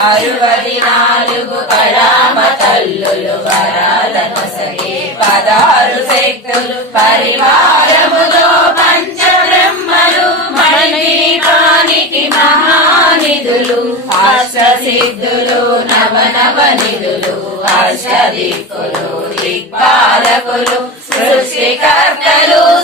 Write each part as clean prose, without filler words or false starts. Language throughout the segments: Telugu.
64 కళామ తల్లులు వరాలనొసగే 16 శక్తులు పరివారములో పంచబ్రహ్మలు మణిదీపానికి మహానిధులు అష్టసిద్ధులు నవనవనిధులు అష్టదిక్కులు దిక్పాలకులు సృష్టికర్తలు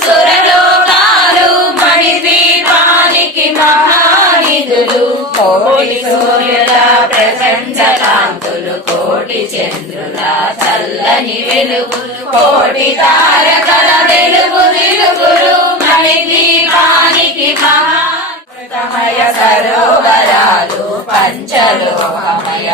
సురలోకాలు మణిదీపానికి మహానిధులు కోటి సూర్యుల ప్రచండ కాంతులు కోటి చంద్రుల చల్లని వెలుగులు కోటి తారకల వెలుగు వెలుగులు మణిదీపానికి మహామయ సరోవరాలు పంచలోహమయ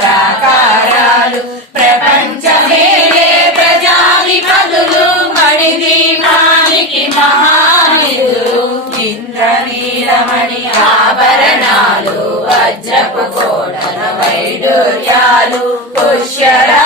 ప్రాకారాలు ప్రపంచమేలే ప్రజాధిపతులు మణిదీపానికి మహానిధులు ఇంద్రనీలమణి ఆభరణాలు వజ్రపు కోటల వైడూర్యాలు పుష్యరా